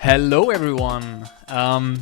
Hello everyone!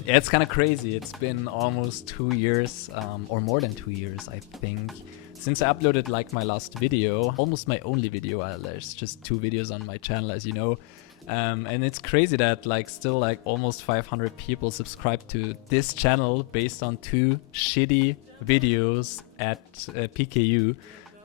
It's kind of crazy. It's been almost 2 years, or more than 2 years, I think, since I uploaded like my last video, almost my only video. There's just 2 videos on my channel, as you know. And it's crazy that still almost 500 people subscribe to this channel based on 2 shitty videos at PKU,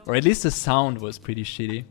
or at least the sound was pretty shitty.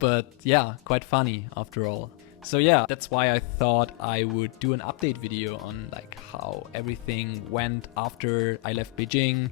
But yeah, quite funny after all. So yeah, that's why I thought I would do an update video on how everything went after I left Beijing,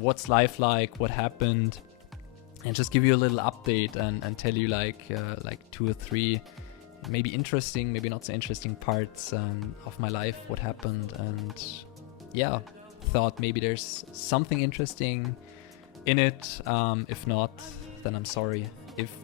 what's life like, what happened, and just give you a little update and tell you 2 or 3 maybe interesting, maybe not so interesting parts of my life, what happened. And yeah, thought maybe there's something interesting in it. If not, then I'm sorry.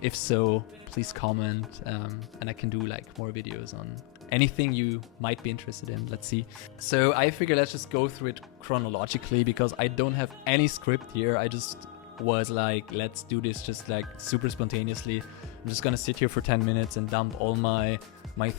If so, please comment, and I can do more videos on anything you might be interested in. Let's see. So I figure let's just go through it chronologically, because I don't have any script here. I just was let's do this just super spontaneously. I'm just gonna sit here for 10 minutes and dump all my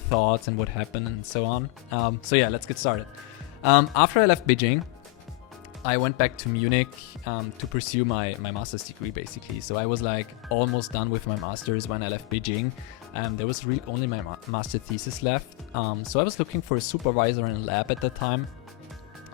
thoughts and what happened and so on. So yeah, let's get started. After I left Beijing, I went back to Munich to pursue my master's degree, basically. So I was almost done with my master's when I left Beijing. There was really only my master thesis left. So I was looking for a supervisor in a lab at that time.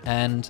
And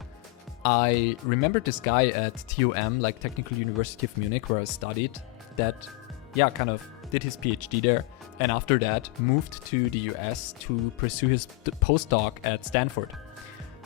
I remembered this guy at TUM, Technical University of Munich, where I studied, that kind of did his PhD there. And after that moved to the US to pursue his postdoc at Stanford.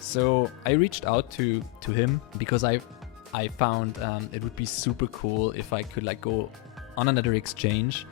So I reached out to him because I found it would be super cool if I could go on another exchange.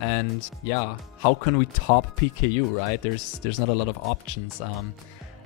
And yeah, how can we top PKU, right? There's not a lot of options.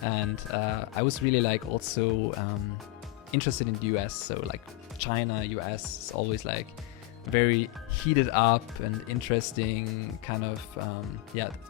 And I was really also interested in the US. So China, US is always very heated up and interesting kind of,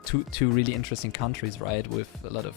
two really interesting countries, right? With a lot of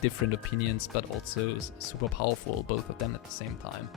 different opinions, but also super powerful, both of them at the same time.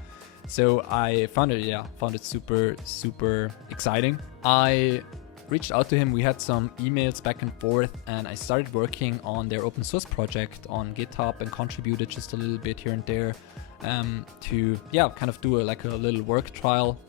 So I found it super exciting. I reached out to him. We had some emails back and forth, and I started working on their open source project on GitHub and contributed just a little bit here and there to kind of do a little work trial,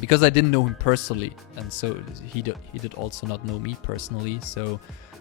because I didn't know him personally, and so he did also not know me personally. So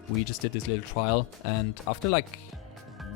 we just did this little trial, and after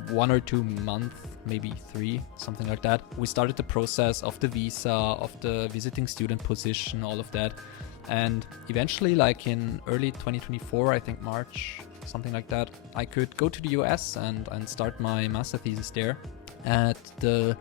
1 or 2 months, maybe 3, something like that, we started the process of the visa, of the visiting student position, all of that. And eventually, in early 2024, I think March, something like that, I could go to the US and start my master thesis there at the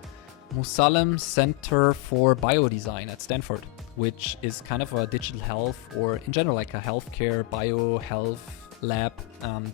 Musalem Center for Biodesign at Stanford, which is kind of a digital health, or in general a healthcare biohealth lab,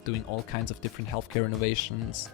doing all kinds of different healthcare innovations.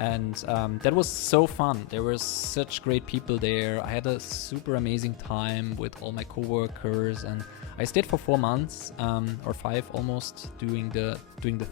And that was so fun. There were such great people there. I had a super amazing time with all my coworkers, and I stayed for 4 months, or 5 almost, doing the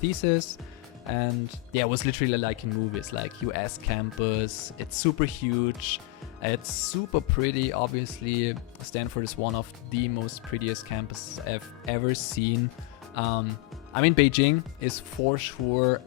thesis. And yeah, it was literally like in movies, US campus. It's super huge. It's super pretty. Obviously, Stanford is one of the most prettiest campuses I've ever seen. Beijing is for sure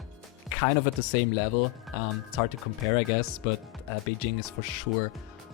kind of at the same level. It's hard to compare, I guess, but Beijing is for sure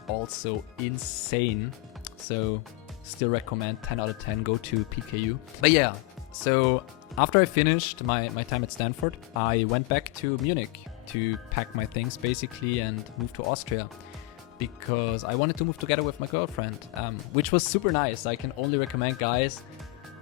also insane. So still recommend 10 out of 10 go to PKU. But yeah, so after I finished my time at Stanford, I went back to Munich to pack my things basically and move to Austria, because I wanted to move together with my girlfriend, which was super nice. I can only recommend, guys,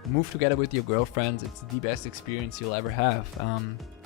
move together with your girlfriends. It's the best experience you'll ever have.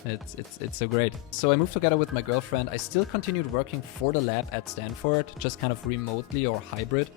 It's so great. So I moved together with my girlfriend. I still continued working for the lab at Stanford, just kind of remotely or hybrid.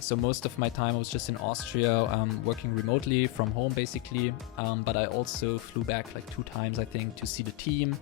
So most of my time I was just in Austria, working remotely from home basically. But I also flew back 2 times, I think, to see the team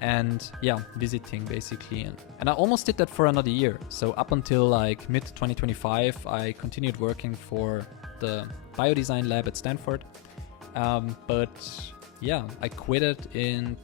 and visiting basically. And I almost did that for another year. So up until mid 2025, I continued working for the biodesign lab at Stanford. But yeah, I quit it in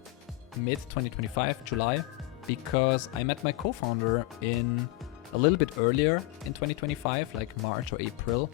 mid 2025, July, because I met my co-founder in a little bit earlier in 2025, March or April,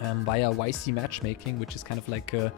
via YC matchmaking, which is kind of a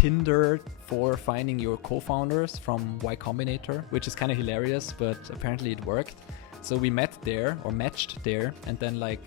Tinder for finding your co-founders from Y Combinator, which is kind of hilarious, but apparently it worked. So we met there, or matched there, and then like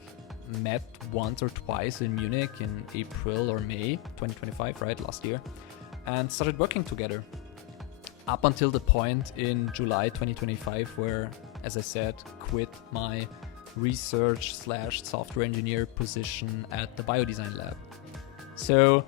met once or twice in Munich in April or May 2025, right, last year, and started working together up until the point in July 2025 where, as I said, quit my research / software engineer position at the biodesign lab. So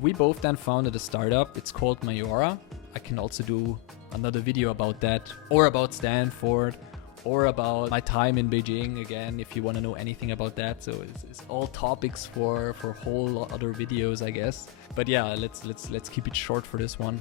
we both then founded a startup. It's called Mayora. I can also do another video about that, or about Stanford, or about my time in Beijing again, if you want to know anything about that. So it's all topics for whole other videos, I guess. But yeah, let's keep it short for this one.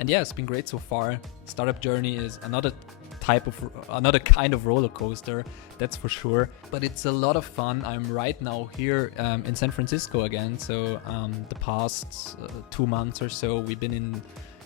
And yeah, it's been great so far. Startup journey is another kind of roller coaster, that's for sure. But it's a lot of fun. I'm right now here in San Francisco again. So the past 2 months or so, we've been in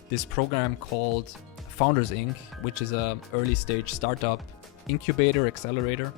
this program called Founders Inc., which is a early stage startup incubator, accelerator,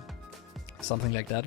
something like that.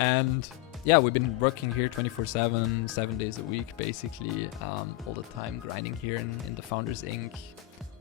And yeah, we've been working here 24/7, 7 days a week, basically, all the time, grinding here in the Founders Inc.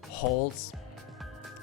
halls.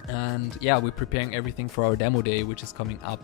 And yeah, we're preparing everything for our demo day, which is coming up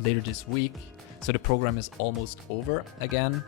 later this week. So the program is almost over again.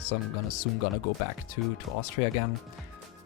So I'm soon gonna go back to Austria again.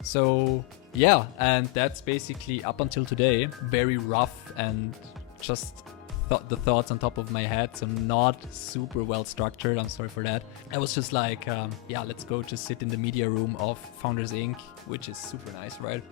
So yeah, and that's basically up until today. Very rough and just the thoughts on top of my head, so not super well structured. I'm sorry for that. I was just like, yeah, let's go just sit in the media room of Founders Inc., which is super nice, right?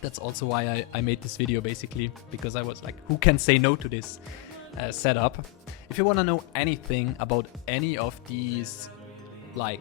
That's also why I made this video, basically, because I was like, who can say no to this setup? If you want to know anything about any of these like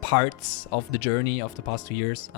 parts of the journey of the past 2 years,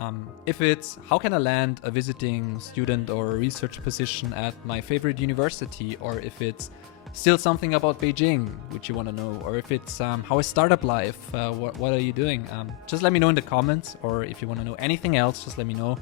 if it's how can I land a visiting student or research position at my favorite university, or if it's still something about Beijing which you want to know, or if it's how is startup life, what are you doing, just let me know in the comments. Or if you want to know anything else, just let me know.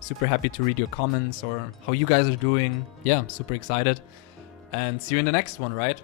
Super happy to read your comments or how you guys are doing. Yeah, I'm super excited, and see you in the next one, right?